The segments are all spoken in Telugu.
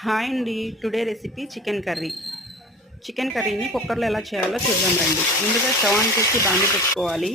హాయ్ అండి. Today recipe chicken curry. Chicken కర్రీని కుక్కర్లో ఎలా చేయాలో చూద్దాం రండి. ముందుగా స్టవ్ ఆన్ చేసి బాండి పెట్టుకోవాలి.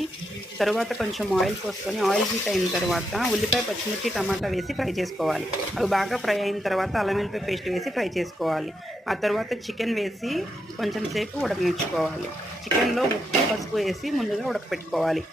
తరువాత కొంచెం ఆయిల్ పోసుకొని ఆయిల్ హీట్ అయిన తర్వాత ఉల్లిపాయ, పచ్చిమిర్చి, టమాటా వేసి ఫ్రై చేసుకోవాలి. అవి బాగా ఫ్రై అయిన తర్వాత అల్లం వెల్లిపాయ పేస్ట్ వేసి ఫ్రై చేసుకోవాలి. ఆ తర్వాత చికెన్ వేసి కొంచెం సేపు ఉడకనించుకోవాలి. చికెన్లో ఉప్పు, పసుపు వేసి ముందుగా ఉడకపెట్టుకోవాలి.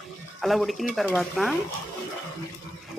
అలా ఉడికిన తర్వాత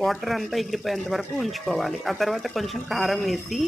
వాటర్ అంతా ఎగిరిపోయేంత వరకు ఉంచుకోవాలి. ఆ తర్వాత కొంచెం కారం వేసి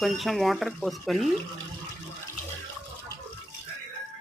కొంచెం వాటర్ పోసుకొని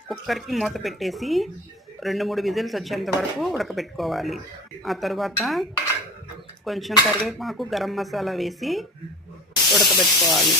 కుక్కర్కి మూత పెట్టేసి 2-3 విజిల్స్ వచ్చేంత వరకు ఉడకబెట్టుకోవాలి. ఆ తర్వాత కొంచెం కరివేపాకు, గరం మసాలా వేసి ఉడకబెట్టుకోవాలి.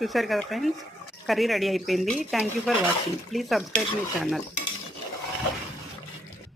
చూసారు కదా ఫ్రెండ్స్, కర్రీ రెడీ అయిపోయింది. Thank you for watching. Please subscribe my channel.